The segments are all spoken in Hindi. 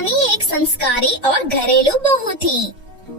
सुहानी एक संस्कारी और घरेलू बहू थी।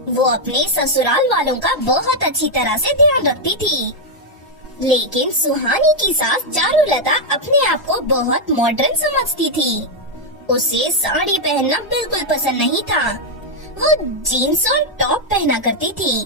वो अपने ससुराल वालों का बहुत अच्छी तरह से ध्यान रखती थी। लेकिन सुहानी की सास चारुलता अपने आप को बहुत मॉडर्न समझती थी। उसे साड़ी पहनना बिल्कुल पसंद नहीं था। वो जीन्स और टॉप पहना करती थी।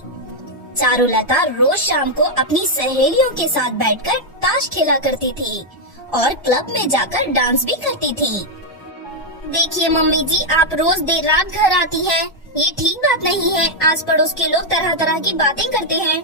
चारुलता रोज शाम को अपनी सहेलियों के साथ बैठकर ताश खेला करती थी और क्लब में जाकर डांस भी करती थी। देखिए मम्मी जी, आप रोज देर रात घर आती हैं। ये ठीक बात नहीं है। आस पड़ोस के लोग तरह तरह की बातें करते हैं।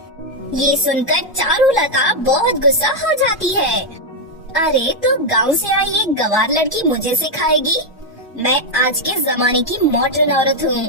ये सुनकर चारुलता बहुत गुस्सा हो जाती है। अरे तो गांव से आई एक गंवार लड़की मुझे सिखाएगी? मैं आज के जमाने की मॉडर्न औरत हूँ।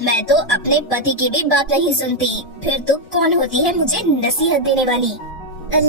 मैं तो अपने पति की भी बात नहीं सुनती। फिर तू कौन होती है मुझे नसीहत देने वाली?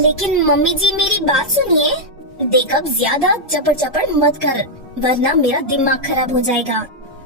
लेकिन मम्मी जी मेरी बात सुनिए। देख अब ज्यादा चपड़ चपड़ मत कर, वरना मेरा दिमाग खराब हो जाएगा।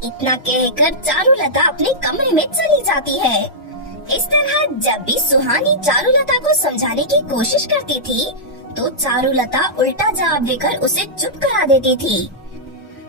इतना कहकर चारुलता अपने कमरे में चली जाती है। इस तरह जब भी सुहानी चारुलता को समझाने की कोशिश करती थी, तो चारुलता उल्टा जवाब देकर उसे चुप करा देती थी।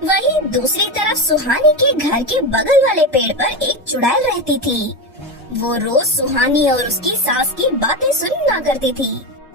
वहीं दूसरी तरफ सुहानी के घर के बगल वाले पेड़ पर एक चुड़ैल रहती थी। वो रोज सुहानी और उसकी सास की बातें सुना करती थी।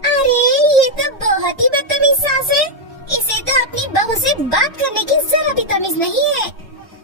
अरे ये तो बहुत ही बदतमीज सास है। इसे तो अपनी बहू से बात करने की जरा भी तमीज नहीं है।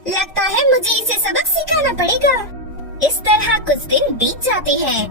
लगता है मुझे इसे सबक सिखाना पड़ेगा। इस तरह कुछ दिन बीत जाते हैं।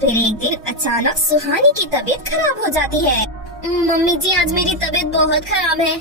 फिर एक दिन अचानक सुहानी की तबीयत खराब हो जाती है। मम्मी जी आज मेरी तबीयत बहुत खराब है,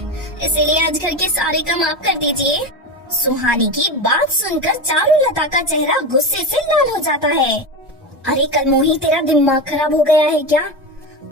इसीलिए आज घर के सारे काम आप कर दीजिए। सुहानी की बात सुनकर चारुलता का चेहरा गुस्से से लाल हो जाता है। अरे कलमोही, तेरा दिमाग खराब हो गया है क्या?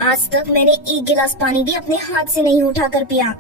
आज तक मैंने एक गिलास पानी भी अपने हाथ से नहीं उठा कर पिया।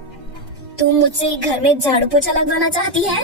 तू मुझसे घर में झाड़ू पोछा लगवाना चाहती है?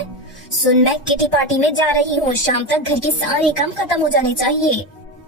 सुन, मैं किटी पार्टी में जा रही हूँ। शाम तक घर के सारे काम खत्म हो जाने चाहिए।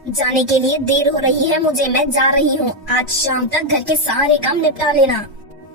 जाने के लिए देर हो रही है मुझे, मैं जा रही हूँ। आज शाम तक घर के सारे काम निपटा लेना।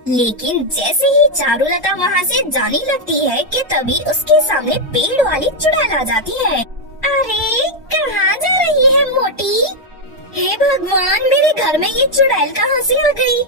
लेकिन जैसे ही चारुलता वहाँ से जाने लगती है कि तभी उसके सामने पेड़ वाली चुड़ैल आ जाती है। अरे कहाँ जा रही है मोटी? हे भगवान, मेरे घर में ये चुड़ैल कहाँ से आ गई?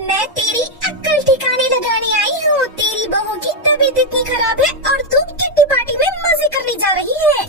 मैं तेरी अक्ल ठिकाने लगाने आई हूँ। तेरी बहू की तबीयत इतनी खराब है और तू किट्टी पार्टी में मजे करने जा रही है।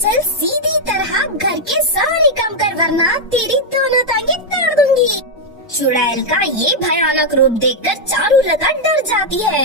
चल सीधी तरह घर के सारे काम कर, वरना तेरी दोनों टांगे तोड़ दूंगी। चुड़ैल का ये भयानक रूप देखकर चारुलता डर जाती है।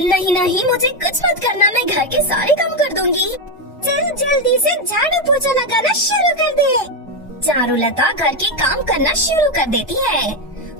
नहीं नहीं, मुझे कुछ मत करना, मैं घर के सारे काम कर दूंगी। चल जल्दी से झाड़ू पोछा लगाना शुरू कर दे। चारुलता घर के काम करना शुरू कर देती है।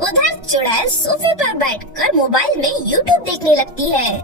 उधर चुड़ैल सोफे पर बैठकर मोबाइल में यूट्यूब देखने लगती है।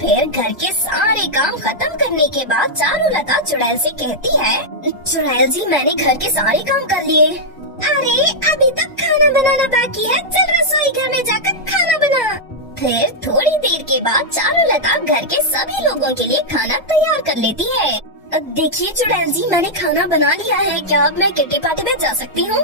फिर घर के सारे काम खत्म करने के बाद चारुलता चुड़ैल से कहती है, चुड़ैल जी मैंने घर के सारे काम कर लिए। अरे अभी तक खाना बनाना बाकी है, चल रसोई घर में जाकर खाना बना। फिर थोड़ी देर के बाद चारुलता घर के सभी लोगों के लिए खाना तैयार कर लेती है। देखिए चुड़ैल जी, मैंने खाना बना लिया है। क्या अब मैं किटी पार्टी में जा सकती हूँ?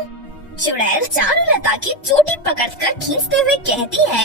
चुड़ैल चारुलता की चोटी पकड़कर खींचते हुए कहती है,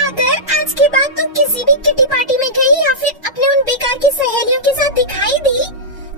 अगर आज के बाद तुम किसी भी किटी पार्टी में गई या फिर अपने उन बेकार की सहेलियों के साथ दिखाई दी,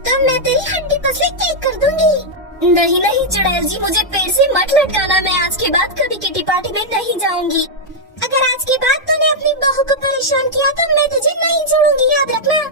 तो मैं तेरी हड्डी पसली एक कर दूंगी। नहीं नहीं चुड़ैल जी, मुझे पेड़ से मत लटकाना। मैं आज के बाद कभी किटी पार्टी में नहीं जाऊंगी। अगर आज के बाद तूने अपनी बहू को परेशान किया तो मैं तुझे नहीं छोड़ूंगी, याद रखना।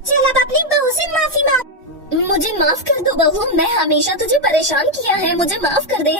चल अब अपनी बहू से माफी मांग। मुझे माफ कर दो बहू, मैं हमेशा तुझे परेशान किया है, मुझे माफ कर दे।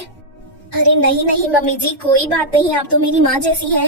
अरे नहीं नहीं मम्मी जी, कोई बात नहीं, आप तो मेरी माँ जैसी है।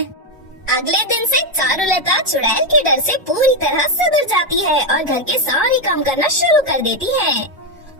अगले दिन से चारुलता चुड़ैल के डर से पूरी तरह सुधर जाती है और घर के सारे काम करना शुरू कर देती है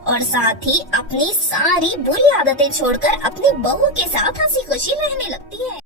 और साथ ही अपनी सारी बुरी आदतें छोड़कर अपनी बहू के साथ हंसी खुशी रहने लगती है।